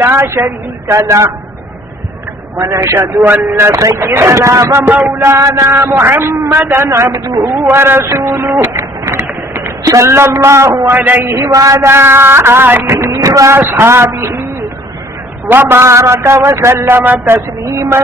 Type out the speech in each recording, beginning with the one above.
لا شريك له ونشهد أن سيدنا ومولانا محمدا عبده ورسوله صلى الله عليه وعلى آله وأصحابه وبارك وسلم تسليما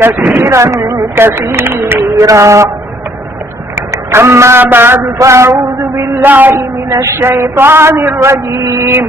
كثيرا كثيرا أما بعد فأعوذ بالله من الشيطان الرجيم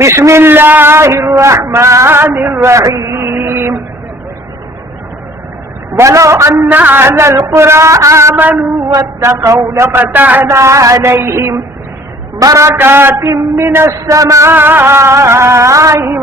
بسم الله الرحمن الرحيم ولو أن أهل القرى آمنوا واتقوا لفتحنا عليهم بركات من السماء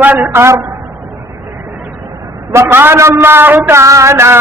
والأرض وقال الله تعالى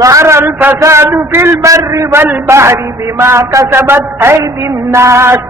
ظهر الفساد في البر والبحر بما كسبت أيدي الناس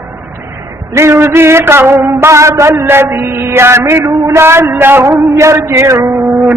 ليذيقهم بعض الذي يعملوا لعلهم يرجعون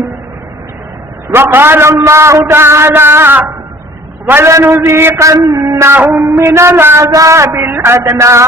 وقال الله تعالى ولنذيقنهم من العذاب الأدنى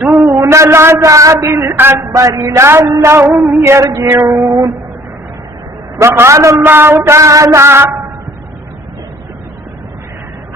دون العذاب الأكبر لعلهم يرجعون وقال الله تعالى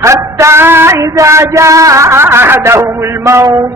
حتى إذا جاء أحدهم الموت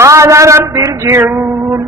قال رب ارجعون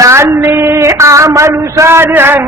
لعلي أعمل صالحا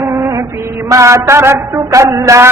فيما تركت كلا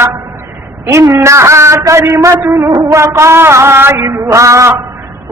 إنها كلمة هو قائلها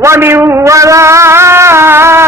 ومن ورائهم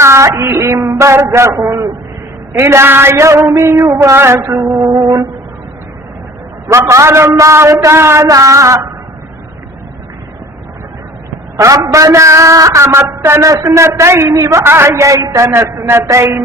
برزخ إلى يوم يبعثون وقال الله تعالى ربنا أمتنا اثنتين وأحييتنا اثنتين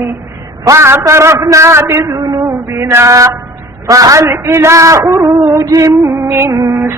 فاعترفنا بذنوبنا فهل إلى خروج من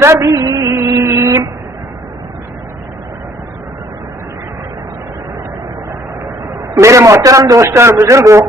سبيل میرے محترم دوستوں اور بزرگوں،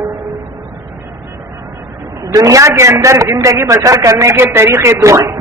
دنیا کے اندر زندگی بسر کرنے کے طریقے دو ہیں۔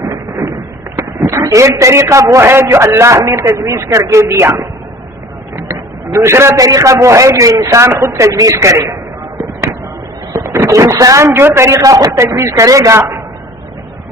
ایک طریقہ وہ ہے جو اللہ نے تجویز کر کے دیا، دوسرا طریقہ وہ ہے جو انسان خود تجویز کرے۔ انسان جو طریقہ خود تجویز کرے گا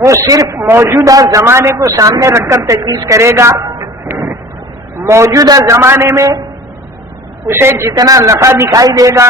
وہ صرف موجودہ زمانے کو سامنے رکھ کر تجویز کرے گا۔ موجودہ زمانے میں اسے جتنا نفع دکھائی دے گا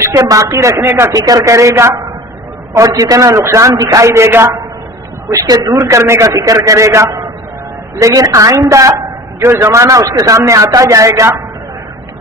اس کے باقی رکھنے کا فکر کرے گا، اور جتنا نقصان دکھائی دے گا اس کے دور کرنے کا فکر کرے گا۔ لیکن آئندہ جو زمانہ اس کے سامنے آتا جائے گا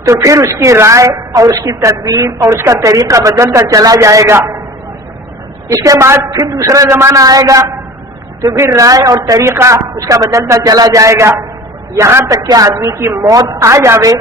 تو پھر اس کی رائے اور اس کی تدبیر اور اس کا طریقہ بدلتا چلا جائے گا۔ اس کے بعد پھر دوسرا زمانہ آئے گا تو پھر رائے اور طریقہ اس کا بدلتا چلا جائے گا، یہاں تک کہ آدمی کی موت آ جاوے۔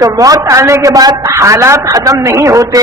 تو موت آنے کے بعد حالات ختم نہیں ہوتے،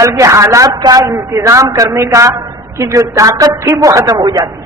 بلکہ حالات کا انتظام کرنے کا کی جو طاقت تھی وہ ختم ہو جاتی۔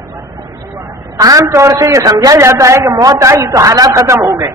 عام طور سے یہ سمجھا جاتا ہے کہ موت آئی تو حالات ختم ہو گئے،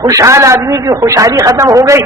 خوشحال آدمی کی خوشحالی ختم ہو گئی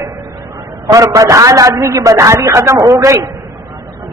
اور بدحال آدمی کی بدحالی ختم ہو گئی،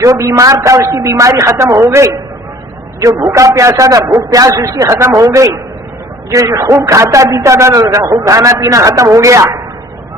جو بیمار تھا اس کی بیماری ختم ہو گئی، جو بھوکا پیاسا تھا بھوک پیاس اس کی ختم ہو گئی، جو خوب کھاتا پیتا تھا تو خوب کھانا پینا ختم ہو گیا،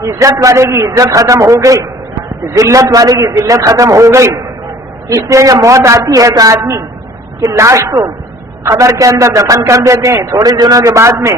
عزت والے کی عزت ختم ہو گئی، ذلت والے کی ذلت ختم ہو گئی۔ اس لیے جب موت آتی ہے تو آدمی کی لاش کو قبر کے اندر دفن کر دیتے ہیں، تھوڑے دنوں کے بعد میں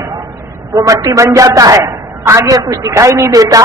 وہ مٹی بن جاتا ہے، آگے کچھ دکھائی نہیں دیتا۔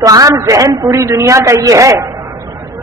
تو عام ذہن پوری دنیا کا یہ ہے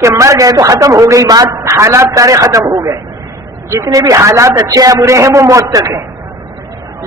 کہ مر گئے تو ختم ہو گئی بات، حالات سارے ختم ہو گئے، جتنے بھی حالات اچھے یا برے ہیں وہ موت تک ہیں۔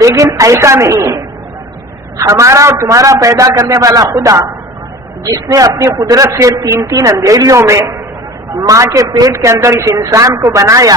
لیکن ایسا نہیں ہے۔ ہمارا اور تمہارا پیدا کرنے والا خدا، جس نے اپنی قدرت سے تین تین اندھیریوں میں ماں کے پیٹ کے اندر اس انسان کو بنایا،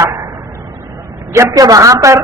جبکہ وہاں پر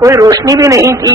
کوئی روشنی بھی نہیں تھی،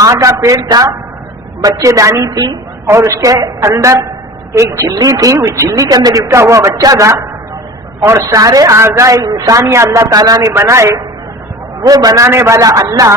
ماں کا پیٹ تھا، بچے دانی تھی اور اس کے اندر ایک جھلی تھی، اس جھلی کے اندر لپٹا ہوا بچہ تھا، اور سارے اعضاء انسانیہ اللہ تعالیٰ نے بنائے۔ وہ بنانے والا اللہ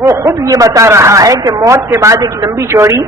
وہ خود یہ بتا رہا ہے کہ موت کے بعد ایک لمبی چوڑی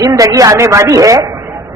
زندگی آنے والی ہے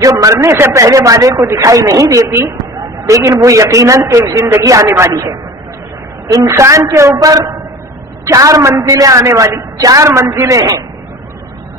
جو مرنے سے پہلے والے کو دکھائی نہیں دیتی، لیکن وہ یقیناً ایک زندگی آنے والی ہے۔ انسان کے اوپر 4 منزلیں آنے والی، 4 منزلیں ہیں۔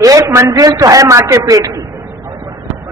ایک منزل تو ہے ماں کے پیٹ کی،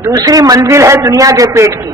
دوسری منزل ہے دنیا کے پیٹ کی،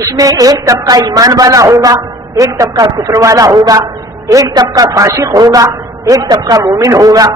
اس میں ایک طبقہ ایمان والا ہوگا، ایک طبقہ کفر والا ہوگا، ایک طبقہ فاسق ہوگا، ایک طبقہ مومن ہوگا،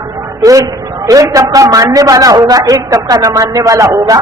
ایک طبقہ ماننے والا ہوگا، ایک طبقہ نہ ماننے والا ہوگا،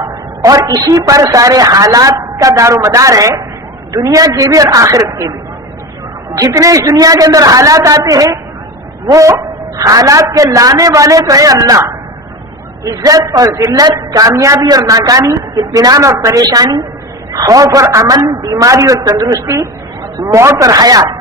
اور اسی پر سارے حالات کا دار و مدار ہے، دنیا کے بھی اور آخرت کے بھی۔ جتنے اس دنیا کے اندر حالات آتے ہیں وہ حالات کے لانے والے تو ہے اللہ، عزت اور ذلت، کامیابی اور ناکامی، اطمینان اور پریشانی، خوف اور امن، بیماری اور تندرستی، موت اور حیات،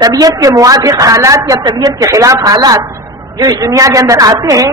طبیعت کے موافق حالات یا طبیعت کے خلاف حالات جو اس دنیا کے اندر آتے ہیں،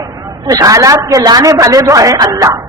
اس حالات کے لانے والے تو ہے اللہ۔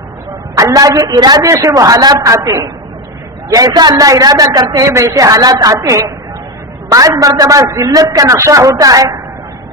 اللہ کے ارادے سے وہ حالات آتے ہیں، جیسا اللہ ارادہ کرتے ہیں ویسے حالات آتے ہیں۔ بعض مرتبہ ذلت کا نقشہ ہوتا ہے،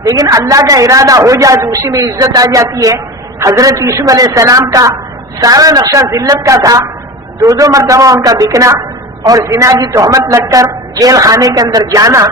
لیکن اللہ کا ارادہ ہو جائے تو اسی میں عزت آ جاتی ہے۔ حضرت یوسف علیہ السلام کا سارا نقشہ ذلت کا تھا، دو مرتبہ ان کا بکنا اور زنا کی تہمت لگ کر جیل خانے کے اندر جانا،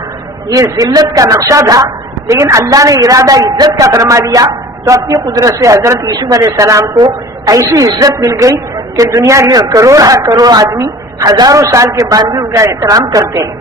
یہ ذلت کا نقشہ تھا، لیکن اللہ نے ارادہ عزت کا فرما دیا تو اپنی قدرت سے حضرت یوسف علیہ السلام کو ایسی عزت مل گئی کہ دنیا کے کروڑ آدمی ہزاروں سال کے بعد بھی ان کا احترام کرتے ہیں۔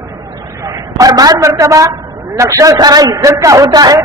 اور بعض مرتبہ نقشہ سارا عزت کا ہوتا ہے،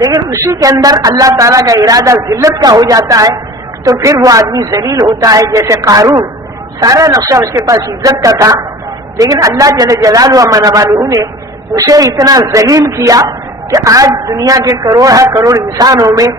لیکن اسی کے اندر اللہ تعالیٰ کا ارادہ ذلت کا ہو جاتا ہے تو پھر وہ آدمی ذلیل ہوتا ہے۔ جیسے قارون، سارا نقشہ اس کے پاس عزت کا تھا، لیکن اللہ جل جلالہ و منوالہ نے اسے اتنا ذلیل کیا کہ آج دنیا کے کروڑ انسانوں میں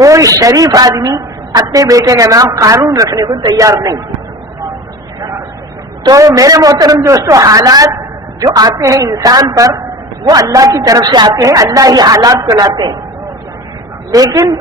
کوئی شریف آدمی اپنے بیٹے کا نام قارون رکھنے کو تیار نہیں۔ تو میرے محترم دوستو، حالات جو آتے ہیں انسان پر وہ اللہ کی طرف سے آتے ہیں، اللہ ہی حالات کو لاتے ہیں، لیکن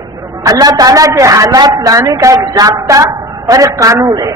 اللہ تعالیٰ کے حالات لانے کا ایک ضابطہ اور ایک قانون ہے۔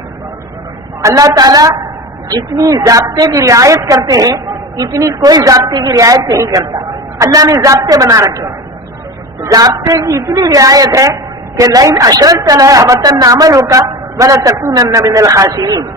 اللہ تعالیٰ جتنی ضابطے کی رعایت کرتے ہیں اتنی کوئی ضابطے کی رعایت نہیں کرتا۔ اللہ نے ضابطے بنا رکھے ہیں، ضابطے کی اتنی رعایت ہے کہ لئن اشرکت ليحبطن عملك ولتكونن من الخاسرین،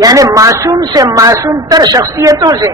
یعنی معصوم سے معصوم تر شخصیتوں سے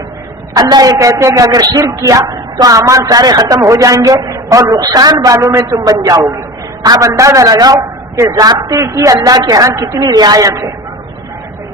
اللہ یہ کہتے ہیں کہ اگر شرک کیا تو اعمال سارے ختم ہو جائیں گے اور نقصان والوں میں تم بن جاؤ گے۔ آپ اندازہ لگاؤ کہ ضابطے کی اللہ کے ہاں کتنی رعایت ہے۔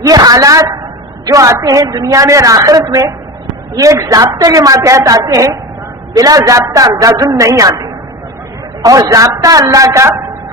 یہ حالات جو آتے ہیں دنیا میں اور آخرت میں، یہ ایک ضابطے کے ماتحت آتے ہیں، بلا ضابطہ اندازن نہیں آتے۔ اور ضابطہ اللہ کا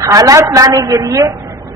حالات لانے کے لیے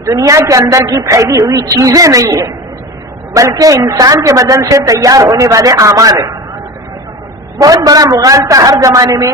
دنیا کے اندر کی پھیلی ہوئی چیزیں نہیں ہیں، بلکہ انسان کے بدن سے تیار ہونے والے اعمال ہیں۔ بہت بڑا مغالطہ ہر زمانے میں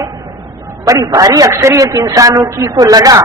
بڑی بھاری اکثریت انسانوں کی کو لگا،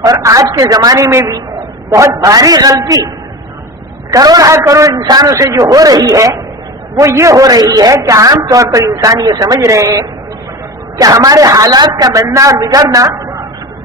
اور آج کے زمانے میں بھی بہت بھاری غلطی کروڑ انسانوں سے جو ہو رہی ہے وہ یہ ہو رہی ہے کہ عام طور پر انسان یہ سمجھ رہے ہیں کہ ہمارے حالات کا بننا اور بگڑنا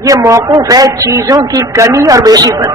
یہ موقوف ہے چیزوں کی کمی اور بیشی پر۔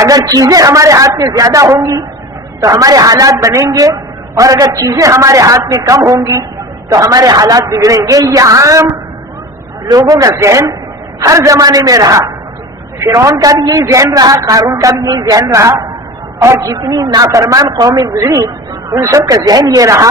اگر چیزیں ہمارے ہاتھ میں زیادہ ہوں گی تو ہمارے حالات بنیں گے، اور اگر چیزیں ہمارے ہاتھ میں کم ہوں گی تو ہمارے حالات بگڑیں گے۔ یہ عام لوگوں کا ذہن ہر زمانے میں رہا، فرعون کا بھی یہی ذہن رہا، قارون کا بھی یہی ذہن رہا، اور جتنی نافرمان قومیں گزری ان سب کا ذہن یہ رہا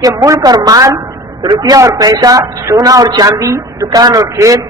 کہ ملک اور مال، روپیہ اور پیسہ، سونا اور چاندی، دکان اور کھیت،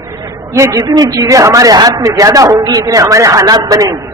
یہ جتنی چیزیں ہمارے ہاتھ میں زیادہ ہوں گی اتنے ہمارے حالات بنیں گے۔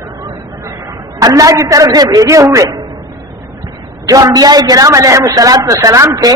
اللہ کی طرف سے بھیجے ہوئے جو انبیاء کرام علیہ السلام تھے،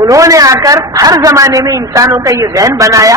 انہوں نے آ کر ہر زمانے میں انسانوں کا یہ ذہن بنایا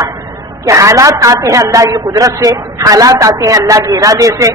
کہ حالات آتے ہیں اللہ کی قدرت سے، حالات آتے ہیں اللہ کے ارادے سے،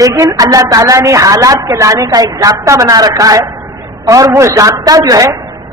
لیکن اللہ تعالیٰ نے حالات کے لانے کا ایک ضابطہ بنا رکھا ہے، اور وہ ضابطہ جو ہے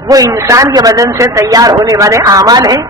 وہ انسان کے بدن سے تیار ہونے والے اعمال ہیں،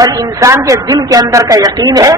اور انسان کے دل کے اندر کا یقین ہے۔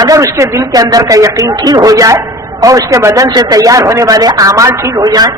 اگر اس کے دل کے اندر کا یقین ٹھیک ہو جائے اور اس کے بدن سے تیار ہونے والے اعمال ٹھیک ہو جائیں،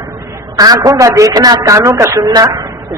آنکھوں کا دیکھنا، کانوں کا سننا،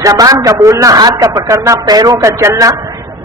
زبان کا بولنا، ہاتھ کا پکڑنا، پیروں کا چلنا،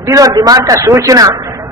دل اور دماغ کا سوچنا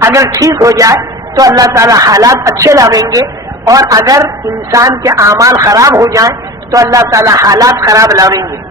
اگر ٹھیک ہو جائے تو اللہ تعالیٰ حالات اچھے لاویں گے، اور اگر انسان کے اعمال خراب ہو جائیں تو اللہ تعالیٰ حالات خراب لاویں گے۔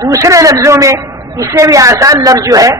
دوسرے لفظوں میں اس سے بھی آسان لفظ جو ہے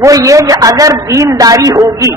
وہ یہ کہ اگر دینداری ہوگی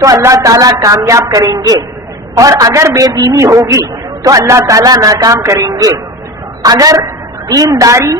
تو اللہ تعالیٰ کامیاب کریں گے، اور اگر بے دینی ہوگی تو اللہ تعالیٰ ناکام کریں گے۔ اگر دینداری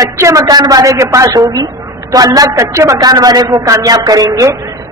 کچے مکان والے کے پاس ہوگی تو اللہ کچے مکان والے کو کامیاب کریں گے،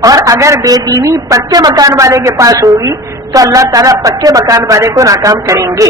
اور اگر بے دینی پکے مکان والے کے پاس ہوگی تو اللہ تعالیٰ پکے مکان والے کو ناکام کریں گے۔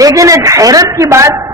لیکن ایک حیرت کی بات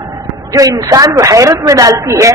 جو انسان کو حیرت میں ڈالتی ہے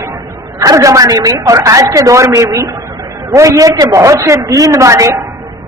ہر زمانے میں اور آج کے دور میں بھی، وہ یہ کہ بہت سے دین والے،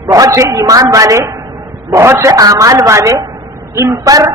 بہت سے ایمان والے، بہت سے اعمال والے، ان پر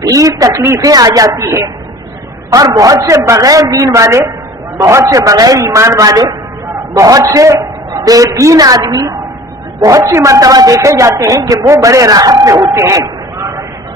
بھی تکلیفیں آ جاتی ہیں، اور بہت سے بغیر دین والے، بہت سے بغیر ایمان والے، بہت سے بے دین آدمی بہت سی مرتبہ دیکھے جاتے ہیں کہ وہ بڑے راحت میں ہوتے ہیں۔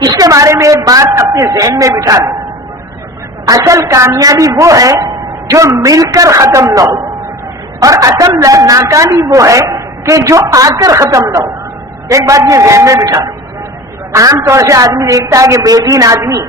اس کے بارے میں ایک بات اپنے ذہن میں بٹھا دیں، اصل کامیابی وہ ہے جو مل کر ختم نہ ہو، اور اصل ناکامی وہ ہے کہ جو آ کر ختم نہ ہو۔ ایک بات یہ ذہن میں بٹھا دیں، عام طور سے آدمی دیکھتا ہے کہ بے دین آدمی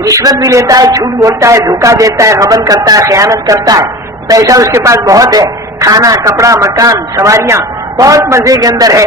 رشوت بھی لیتا ہے، جھوٹ بولتا ہے، دھوکہ دیتا ہے، غبن کرتا ہے، خیانت کرتا ہے، پیسہ اس کے پاس بہت ہے، کھانا کپڑا مکان سواریاں بہت مزے کے اندر ہے،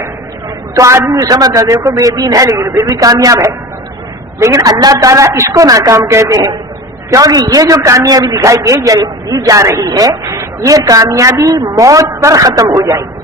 تو آدمی سمجھتا دیکھو بے دین ہے لیکن پھر بھی کامیاب ہے۔ لیکن اللہ تعالیٰ اس کو ناکام کہتے ہیں، کیونکہ یہ جو کامیابی دکھائی دی جا رہی ہے، یہ کامیابی موت پر ختم ہو جائے گی،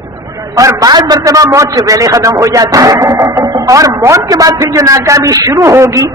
اور بعض مرتبہ موت سے پہلے ختم ہو جاتی ہے، اور موت کے بعد پھر جو ناکامی شروع ہوگی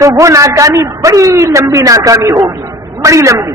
تو وہ ناکامی بڑی لمبی ناکامی ہوگی، بڑی لمبی۔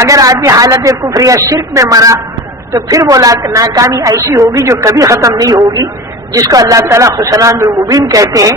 اگر آدمی حالت کفر یا شرک میں مرا تو پھر وہ ناکامی ایسی ہوگی جو کبھی ختم نہیں ہوگی، جس کو اللہ تعالیٰ خسران المبین کہتے ہیں۔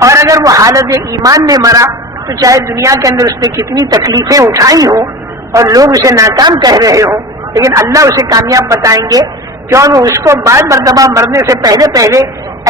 اور اگر وہ حالت ایمان میں مرا تو چاہے دنیا کے اندر اس نے کتنی تکلیفیں اٹھائی ہوں اور لوگ اسے ناکام کہہ رہے ہوں، لیکن اللہ اسے کامیاب بتائیں گے، کیونکہ اس کو بعض مرتبہ مرنے سے پہلے پہلے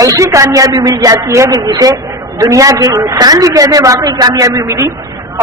ایسی کامیابی مل جاتی ہے کہ جسے دنیا کے انسان بھی کہتے ہیں واقعی کامیابی ملی،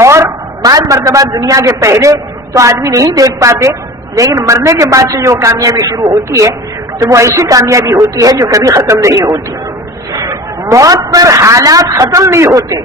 اور بعض مرتبہ دنیا کے پہلے تو آدمی نہیں دیکھ پاتے، لیکن مرنے کے بعد سے جو کامیابی شروع ہوتی ہے تو وہ ایسی کامیابی ہوتی ہے جو کبھی ختم نہیں ہوتی۔ موت پر حالات ختم نہیں ہوتے،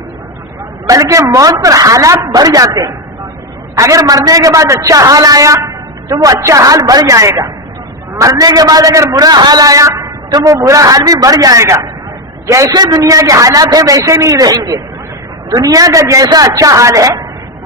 بلکہ موت پر حالات بڑھ جاتے ہیں۔ اگر مرنے کے بعد اچھا حال آیا تو وہ اچھا حال بڑھ جائے گا، مرنے کے بعد اگر برا حال آیا تو وہ برا حال بھی بڑھ جائے گا۔ جیسے دنیا کے حالات ہیں ویسے نہیں رہیں گے۔ دنیا کا جیسا اچھا حال ہے،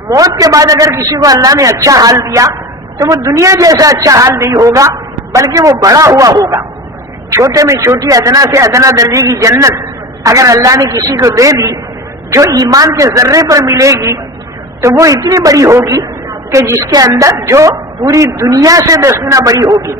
موت کے بعد اگر کسی کو اللہ نے اچھا حال دیا تو وہ دنیا جیسا اچھا حال نہیں ہوگا، بلکہ وہ بڑا ہوا ہوگا۔ چھوٹے میں چھوٹی ادنا سے ادنا درجے کی جنت اگر اللہ نے کسی کو دے دی جو ایمان کے ذرے پر ملے گی تو وہ اتنی بڑی ہوگی کہ جس کے اندر جو پوری دنیا سے 10 گنا بڑی ہوگی،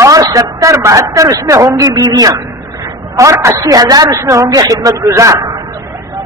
اور 70-72 اس میں ہوں گی بیویاں، اور 80,000 اس میں ہوں گے خدمت گزار،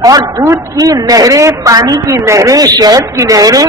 اور دودھ کی نہریں، پانی کی نہریں، شہد کی نہریں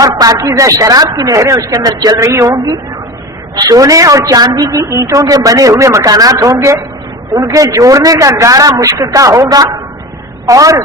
اور پاکیزہ شراب کی نہریں اس کے اندر چل رہی ہوں گی۔ سونے اور چاندی کی اینٹوں کے بنے ہوئے مکانات ہوں گے، ان کے جوڑنے کا گاڑا مشک کا ہوگا، اور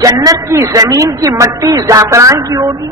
جنت کی زمین کی مٹی زعفران کی ہوگی،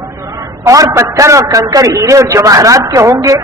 اور پتھر اور کنکر ہیرے اور جواہرات کے ہوں گے،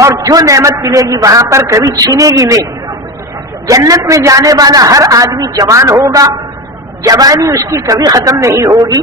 اور جو نعمت ملے گی وہاں پر کبھی چھینے گی نہیں۔ جنت میں جانے والا ہر آدمی جوان ہوگا، جوانی اس کی کبھی ختم نہیں ہوگی۔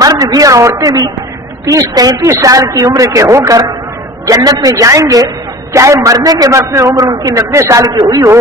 مرد بھی اور عورتیں بھی 30-33 سال کی عمر کے ہو کر جنت میں جائیں گے، چاہے مرنے کے وقت میں عمر ان کی 90 سال کی ہوئی ہو،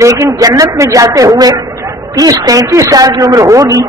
لیکن جنت میں جاتے ہوئے 30-33 سال کی عمر ہوگی،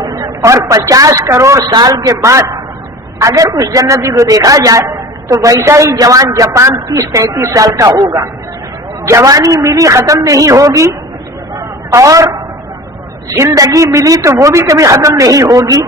اور 50 کروڑ سال کے بعد اگر اس جنتی کو دیکھا جائے تو ویسا ہی جوان جاپان 30-33 سال کا ہوگا۔ جوانی ملی ختم نہیں ہوگی، اور زندگی ملی تو وہ بھی کبھی ختم نہیں ہوگی۔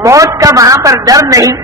موت کا وہاں پر ڈر نہیں،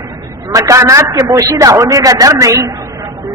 مکانات کے بوشیدہ ہونے کا ڈر نہیں،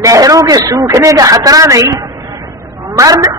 نہروں کے سوکھنے کا خطرہ نہیں۔ مرد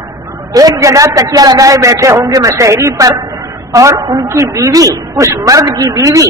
ایک جگہ تکیہ لگائے بیٹھے ہوں گے مسحری پر، اور ان کی بیوی، اس مرد کی بیوی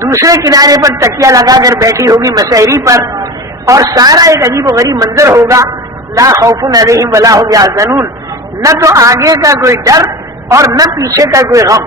دوسرے کنارے پر تکیہ لگا کر بیٹھی ہوگی مسحری پر، اور سارا ایک عجیب و غریب منظر ہوگا، لا خوف علیہم ولا هم یحزنون، نہ تو آگے کا کوئی ڈر اور نہ پیچھے کا کوئی غم،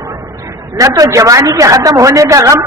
نہ تو جوانی کے ختم ہونے کا غم،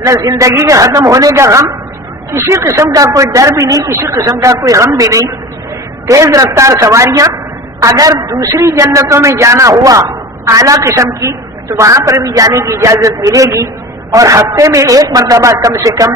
نہ زندگی کے ختم ہونے کا غم، کسی قسم کا کوئی ڈر بھی نہیں، کسی قسم کا کوئی غم بھی نہیں۔ تیز رفتار سواریاں، اگر دوسری جنتوں میں جانا ہوا اعلیٰ قسم کی تو وہاں پر بھی جانے کی اجازت ملے گی، اور ہفتے میں ایک مرتبہ کم سے کم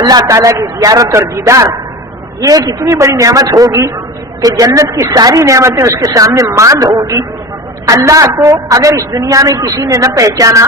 اللہ تعالیٰ کی زیارت اور دیدار، یہ ایک اتنی بڑی نعمت ہوگی کہ جنت کی ساری نعمتیں اس کے سامنے ماند ہوں گی۔ اللہ کو اگر اس دنیا میں کسی نے نہ پہچانا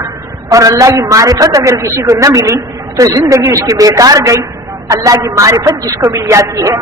اور اللہ کی معرفت اگر کسی کو نہ ملی تو زندگی اس کی بیکار گئی۔ اللہ کی معرفت جس کو مل جاتی ہے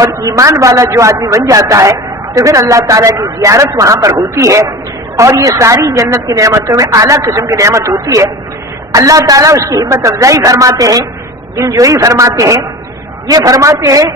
اور ایمان والا جو آدمی بن جاتا ہے تو پھر اللہ تعالیٰ کی زیارت وہاں پر ہوتی ہے، اور یہ ساری جنت کی نعمتوں میں اعلیٰ قسم کی نعمت ہوتی ہے۔ اللہ تعالیٰ اس کی ہمت افزائی فرماتے ہیں، دل جوئی فرماتے ہیں، یہ فرماتے ہیں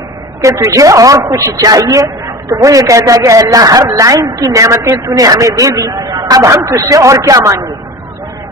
کہ تجھے اور کچھ چاہیے؟ تو وہ یہ کہتا ہے کہ اے اللہ ہر لائن کی نعمتیں تو نے ہمیں دے دی، اب ہم تجھ سے اور کیا مانگیں؟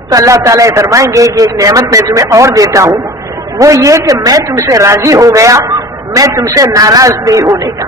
تو اللہ تعالیٰ یہ فرمائیں گے کہ ایک نعمت میں تمہیں اور دیتا ہوں، وہ یہ کہ میں تم سے راضی ہو گیا، میں تم سے ناراض نہیں ہونے کا،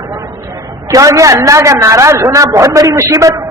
کیونکہ اللہ کا ناراض ہونا بہت بڑی مصیبت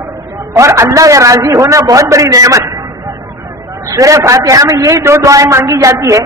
اور اللہ کا راضی ہونا بہت بڑی نعمت۔ سورہ فاتحہ میں یہی دو دعائیں مانگی جاتی ہے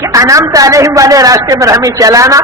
کہ انعمت علیہم والے راستے پر ہمیں چلانا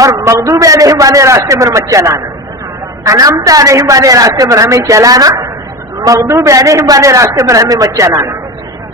اور مغضوب علیہم والے راستے پر مت چلانا۔ انعمت علیہم والے راستے پر ہمیں چلانا، مغضوب علیہم والے راستے پر ہمیں مت چلانا۔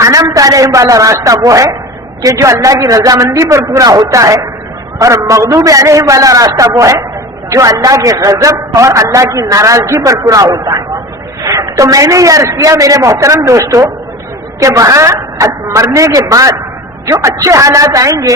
انعمت علیہم والا راستہ وہ ہے کہ جو اللہ کی رضامندی پر پورا ہوتا ہے، اور مغضوب علیہم والا راستہ وہ ہے جو اللہ کے غضب اور اللہ کی ناراضگی پر پورا ہوتا ہے۔ تو میں نے یہ عرض کیا میرے محترم دوستو کہ وہاں مرنے کے بعد جو اچھے حالات آئیں گے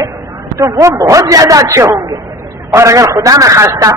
تو وہ بہت زیادہ اچھے ہوں گے، اور اگر خدا نہ خواستہ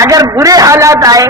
اگر برے حالات آئے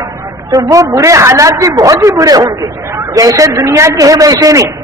تو وہ برے حالات بھی بہت ہی برے ہوں گے، جیسے دنیا کے ہیں ویسے نہیں۔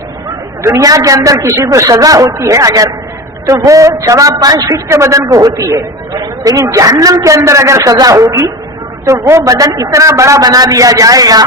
دنیا کے اندر کسی کو سزا ہوتی ہے اگر تو وہ 5.25 فٹ کے بدن کو ہوتی ہے، لیکن جہنم کے اندر اگر سزا ہوگی تو وہ بدن اتنا بڑا بنا دیا جائے گا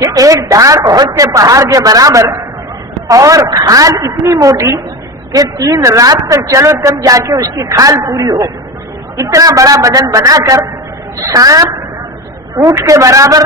کہ ایک دھاڑ احد کے پہاڑ کے برابر، اور کھال اتنی موٹی کہ 3 رات تک چلو تب جا کے اس کی کھال پوری ہو، اتنا بڑا بدن بنا کر سانپ اونٹ کے برابر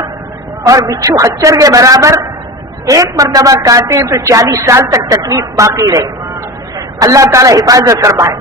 اور بچھو خچر کے برابر ایک مرتبہ کاٹے تو 40 سال تک تکلیف باقی رہے۔ اللہ تعالی حفاظت فرمائے۔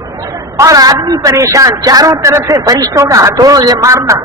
اور آدمی پریشان، چاروں طرف سے فرشتوں کا ہتھوڑوں سے مارنا،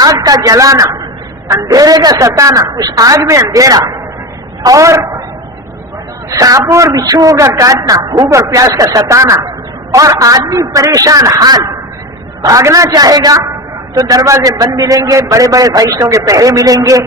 آگ کا جلانا، اندھیرے کا ستانا، اس آگ میں اندھیرا، اور سانپوں اور بچھوؤں کا کاٹنا، بھوک اور پیاس کا ستانا، اور آدمی پریشان حال، بھاگنا چاہے گا تو دروازے بند ملیں گے، بڑے بڑے فرشتوں کے پہرے ملیں گے،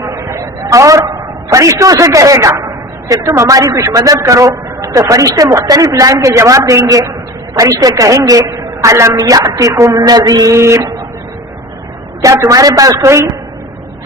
اور فرشتوں سے کہے گا کہ تم ہماری کچھ مدد کرو تو فرشتے مختلف لائن کے جواب دیں گے۔ فرشتے کہیں گے الم یاتکم نذیر، کیا تمہارے پاس کوئی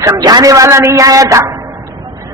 سمجھانے والا نہیں آیا تھا،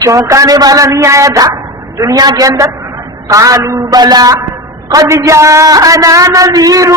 چونکانے والا نہیں آیا تھا دنیا کے اندر؟ قالوا بلا قد جاءنا نذیر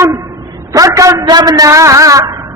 فکذبنا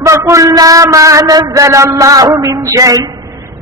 وقلنا ما نزل اللہ من شیء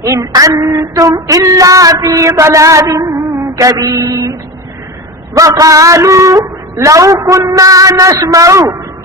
ان انتم الا فی ضلال کبیر وقالوا لو كنا نسمع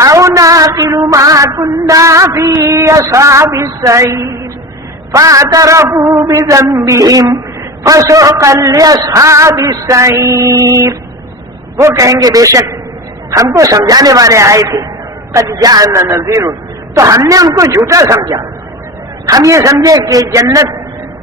او نعقل ما كنا في اصحاب السعير فاعترفوا بذنبهم فسحقا لاصحاب السعير۔ وہ کہیں گے بے شک ہم کو سمجھانے والے آئے تھے، قد جاءنا نذیر، تو ہم نے ان کو جھوٹا سمجھا، ہم یہ سمجھے کہ جنت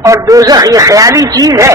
اور دوزخ یہ خیالی چیز ہے،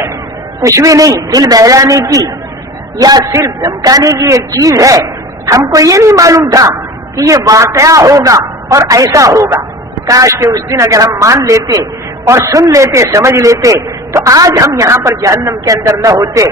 کچھ بھی نہیں، دل بہلانے کی یا صرف دھمکانے کی ایک چیز ہے۔ ہم کو یہ نہیں معلوم تھا کہ یہ واقعہ ہوگا اور ایسا ہوگا۔ کاش کہ اس دن اگر ہم مان لیتے اور سن لیتے، سمجھ لیتے، تو آج ہم یہاں پر جہنم کے اندر نہ ہوتے،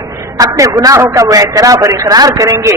اپنے گناہوں کا وہ اعتراف اور اقرار کریں گے۔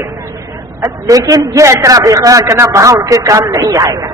لیکن یہ اعتراف اقرار کرنا وہاں ان کے کام نہیں آئے گا۔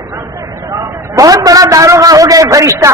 بہت بڑا داروغہ ہو گئے فرشتہ،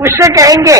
اس سے کہیں گے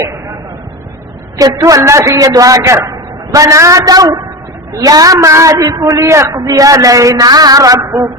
کہ تو اللہ سے یہ دعا کر، بنا دو یا مالک لیقضی علینا ربک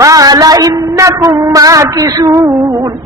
قال انکم ماکثون۔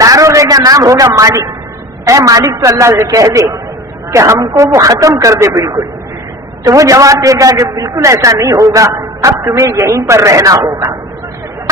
داروغے کا نام ہوگا مالک، اے مالک تو اللہ سے کہہ دے کہ ہم کو وہ ختم کر دے بالکل، تو وہ جواب دے گا کہ بالکل ایسا نہیں ہوگا، اب تمہیں یہیں پر رہنا ہوگا۔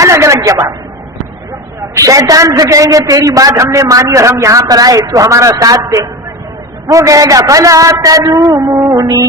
الگ الگ جواب۔ شیطان سے کہیں گے تیری بات ہم نے مانی اور ہم یہاں پر آئے، تو ہمارا ساتھ دے۔ وہ کہے گا فلا تلومونی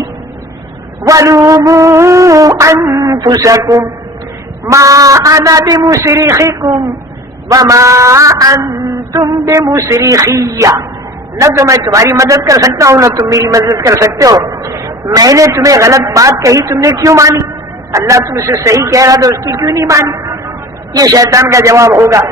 ولوموا انفسکم ما انا بمصرخکم وما انتم بمصرخی، نہ تو میں تمہاری مدد کر سکتا ہوں نہ تم میری مدد کر سکتے ہو۔ میں نے تمہیں غلط بات کہی، تم نے کیوں مانی؟ اللہ تم سے صحیح کہہ رہا تو اس کی کیوں نہیں مانی؟ یہ شیطان کا جواب ہوگا۔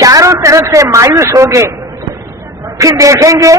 چاروں طرف سے مایوس ہو گئے، پھر دیکھیں گے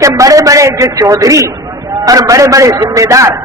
کہ بڑے بڑے جو چودھری اور بڑے بڑے ذمہ دار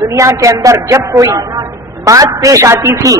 دنیا کے اندر جب کوئی بات پیش آتی تھی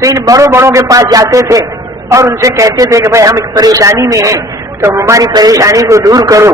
تو ان بڑوں بڑوں کے پاس جاتے تھے اور ان سے کہتے تھے کہ بھائی ہم ایک پریشانی میں ہیں تو ہماری پریشانی کو دور کرو۔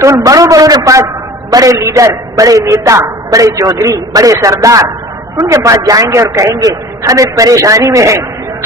تو ان بڑوں بڑوں کے پاس بڑے لیڈر، بڑے نیتا، بڑے چودھری، بڑے سردار ان کے پاس جائیں گے اور کہیں گے ہمیں پریشانی میں ہے،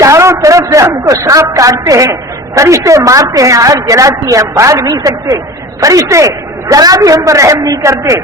چاروں طرف سے ہم کو سانپ کاٹتے ہیں، فرشتے مارتے ہیں، آگ جلاتی ہے، ہم بھاگ نہیں سکتے، فرشتے ذرا بھی ہم پر رحم نہیں کرتے،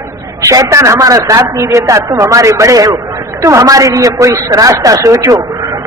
شیطان ہمارا ساتھ نہیں دیتا، تم ہمارے بڑے ہو، تم ہمارے لیے کوئی راستہ سوچو.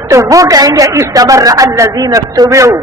تو وہ کہیں گے اس صبر الذین اتبعوا،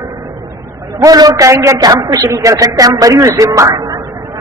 وہ لوگ کہیں گے کہ ہم کچھ نہیں کر سکتے، ہم بری ذمہ ہیں،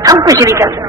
ہم کچھ نہیں کر سکتے.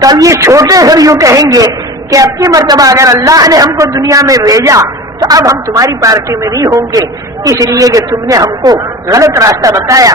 تو اب یہ چھوٹے سے یوں کہیں گے کہ اب کی مرتبہ اگر اللہ نے ہم کو دنیا میں بھیجا تو اب ہم تمہاری پارٹی میں نہیں ہوں گے، اس لیے کہ تم نے ہم کو غلط راستہ بتایا.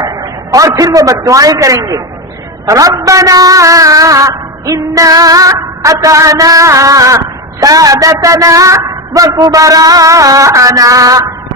اور پھر وہ بددعائیں کریں گے، ربنا انا اطعنا سادتنا وکبراءنا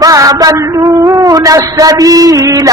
فاضلونا السبیل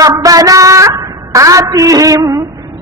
ربنا آتهم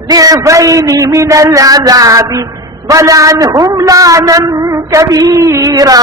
ضعفین من العذاب ولعنهم لعنا کبیرا.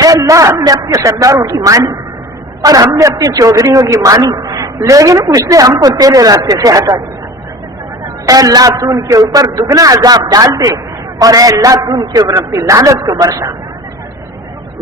اے اللہ ہم نے اپنے سرداروں کی مانی اور ہم نے اپنی چودھریوں کی مانی، لیکن اس نے ہم کو تیرے راستے سے ہٹا دیا. اے اللہ تو ان کے اوپر دگنا عذاب ڈال دے، اور اے اللہ تو ان کے اوپر اپنی لعنت کو برسا.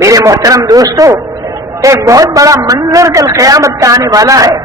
میرے محترم دوستو، ایک بہت بڑا منظر کل قیامت کا آنے والا ہے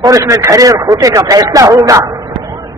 اور اس میں کھرے اور کھوٹے کا فیصلہ ہوگا.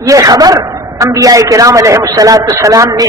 یہ خبر انبیاء کرام علیہ السلام نے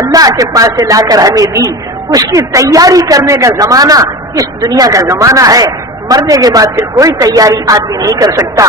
اللہ کے پاس سے لا کر ہمیں دی. اس کی تیاری کرنے کا زمانہ اس دنیا کا زمانہ ہے، مرنے کے بعد پھر کوئی تیاری آدمی نہیں کر سکتا.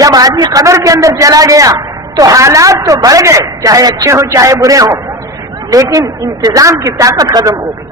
جب آدمی قبر کے اندر چلا گیا تو حالات تو بڑھ گئے، چاہے اچھے ہوں چاہے برے ہوں، لیکن انتظام کی طاقت ختم ہو گئی.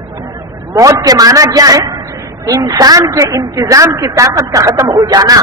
موت کے معنی کیا ہے؟ انسان کے انتظام کی طاقت کا ختم ہو جانا.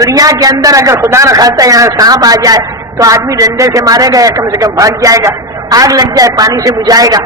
دنیا کے اندر اگر خدا نہ خاصا یہاں سانپ آ جائے تو آدمی ڈنڈے سے مارے گا یا کم سے کم بھاگ جائے گا، آگ لگ جائے پانی سے بجھائے گا.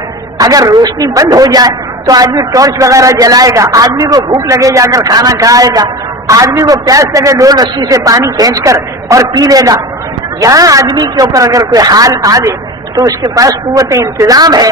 اگر روشنی بند ہو جائے تو آدمی ٹارچ وغیرہ جلائے گا، آدمی کو بھوک لگے جا کر کھانا کھائے گا، آدمی کو پیاس لگے ڈول رسی سے پانی کھینچ کر اور پی لے گا. یہاں آدمی کے اوپر اگر کوئی حال آ دے تو اس کے پاس قوت انتظام ہے.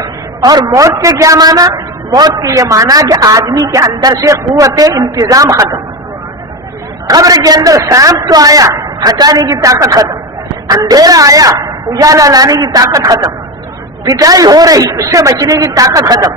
اور موت کے کیا معنی؟ موت کے یہ معنی کہ آدمی کے اندر سے قوت انتظام ختم. قبر کے اندر سانپ تو آیا، ہٹانے کی طاقت ختم. اندھیرا آیا، اجالا لانے کی طاقت ختم. پٹائی ہو رہی، اس سے بچنے کی طاقت ختم.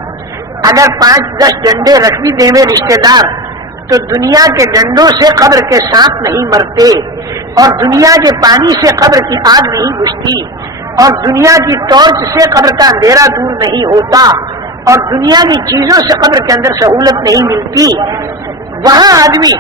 اگر 5-10 ڈنڈے رکھ بھی دیں گے رشتے دار تو دنیا کے ڈنڈوں سے قبر کے سانپ نہیں مرتے، اور دنیا کے پانی سے قبر کی آگ نہیں بجھتی، اور دنیا کی ٹارچ سے قبر کا اندھیرا دور نہیں ہوتا، اور دنیا کی چیزوں سے قبر کے اندر سہولت نہیں ملتی. وہاں آدمی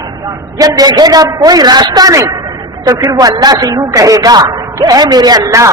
جب دیکھے گا کوئی راستہ نہیں تو پھر وہ اللہ سے یوں کہے گا کہ اے میرے اللہ،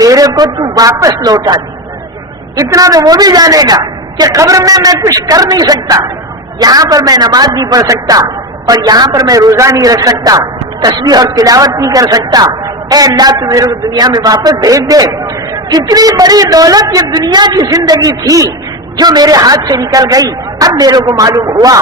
میرے کو تو واپس لوٹا دے. اتنا تو وہ بھی جانے گا کہ قبر میں کچھ کر نہیں سکتا، یہاں پر میں نماز نہیں پڑھ سکتا، اور یہاں پر میں روزہ نہیں رکھ سکتا، تسبیح اور تلاوت نہیں کر سکتا. اے اللہ تو میرے کو دنیا میں واپس بھیج دے. کتنی بڑی دولت یہ دنیا کی زندگی تھی جو میرے ہاتھ سے نکل گئی. اب میرے کو معلوم ہوا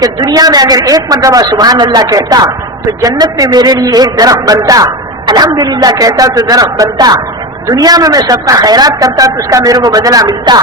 کہ دنیا میں اگر ایک مرتبہ سبحان اللہ کہتا تو جنت میں میرے لیے ایک درخت بنتا، الحمدللہ کہتا تو درخت بنتا. دنیا میں سب کا خیرات کرتا تو اس کا میرے کو بدلہ ملتا.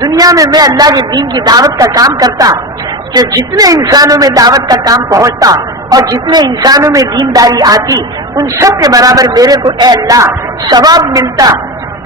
دنیا میں اللہ کے دین کی دعوت کا کام کرتا کہ جتنے انسانوں میں دعوت کا کام پہنچتا اور جتنے انسانوں میں دینداری آتی ان سب کے برابر میرے کو اے اللہ ثواب ملتا.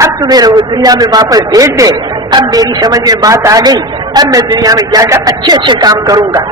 اب تو میرے کو دنیا میں واپس بھیج دے. اب میری سمجھ میں بات آ گئی، اب میں دنیا میں جا کر اچھے کام کروں گا.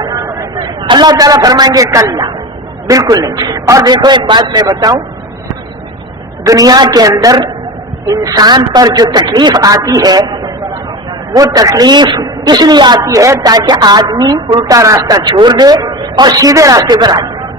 اللہ تعالیٰ فرمائیں گے کل بالکل نہیں. اور دیکھو ایک بات میں بتاؤں، دنیا کے اندر انسان پر جو تکلیف آتی ہے وہ تکلیف اس لیے آتی ہے تاکہ آدمی الٹا راستہ چھوڑ دے اور سیدھے راستے پر آ جائے.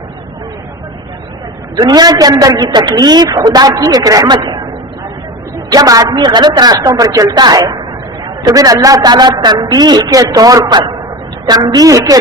دنیا کے اندر کی تکلیف خدا کی ایک رحمت ہے. جب آدمی غلط راستوں پر چلتا ہے تو پھر اللہ تعالیٰ تنبیہ کے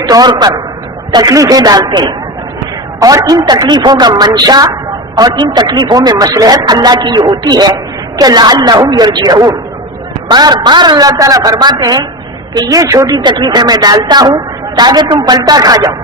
طور پر تکلیفیں ڈالتے ہیں، اور ان تکلیفوں کا منشا اور ان تکلیفوں میں مصلحت اللہ کی یہ ہوتی ہے کہ لعلہم یرجعون. بار بار اللہ تعالیٰ فرماتے ہیں کہ یہ چھوٹی تکلیفیں میں ڈالتا ہوں تاکہ تم پلٹا کھا جاؤ،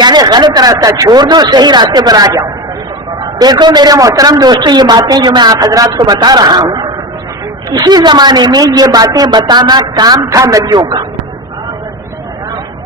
یعنی غلط راستہ چھوڑ دو، صحیح راستے پر آ جاؤ. دیکھو میرے محترم دوستو، یہ باتیں جو میں آپ حضرات کو بتا رہا ہوں، کسی زمانے میں یہ باتیں بتانا کام تھا نبیوں کا.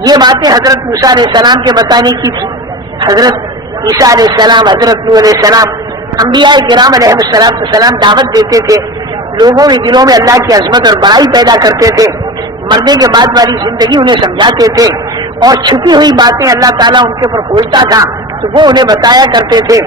یہ باتیں حضرت موسیٰ علیہ السلام کے بتانے کی تھی. حضرت عیسیٰ علیہ السلام، حضرت نوح علیہ السلام، انبیاء کرام علیہ السلام دعوت دیتے تھے لوگوں کے دلوں میں اللہ کی عظمت اور بڑائی پیدا کرتے تھے، مرنے کے بعد والی زندگی انہیں سمجھاتے تھے، اور چھپی ہوئی باتیں اللہ تعالیٰ ان کے اوپر کھولتا تھا تو وہ انہیں بتایا کرتے تھے،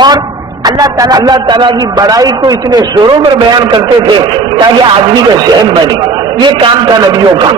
اور اللہ تعالیٰ کی بڑائی کو اتنے زوروں پر بیان کرتے تھے تاکہ آدمی کا ذہن بنے۔ یہ کام تھا نبیوں کا۔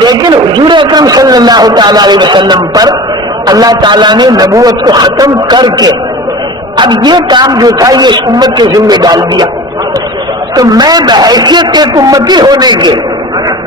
لیکن حضور اکرم صلی اللہ تعالی علیہ وسلم پر اللہ تعالیٰ نے نبوت کو ختم کر کے اب یہ کام جو تھا یہ اس امت کے ذمہ ڈال دیا۔ تو میں بحیثیت ایک امتی ہونے کے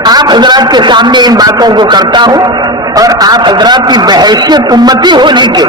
آپ حضرات کے سامنے ان باتوں کو کرتا ہوں، اور آپ حضرات کی بحیثیت امتی ہونے کے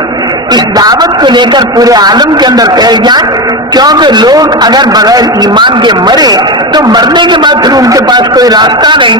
اس دعوت کو لے کر پورے عالم کے اندر پھیل جائیں، کیونکہ لوگ اگر بغیر ایمان کے مرے تو مرنے کے بعد پھر ان کے پاس کوئی راستہ نہیں۔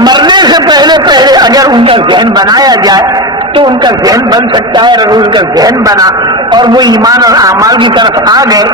مرنے سے پہلے اگر ان کا ذہن بنایا جائے تو ان کا ذہن بن سکتا ہے، اگر ان کا ذہن بنا اور وہ ایمان اور اعمال کی طرف آ گئے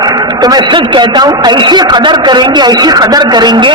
تو میں سچ کہتا ہوں ایسی قدر کریں گے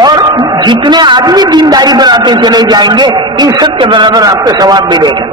اور جتنے آدمی دینداری پر آتے چلے جائیں گے ان سب کے برابر آپ کو ثواب ملے گا۔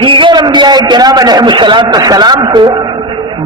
دیگر انبیاء کرام علیہم السلام کو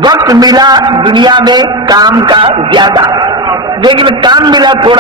وقت ملا دنیا میں کام کا زیادہ، لیکن کام ملا تھوڑا۔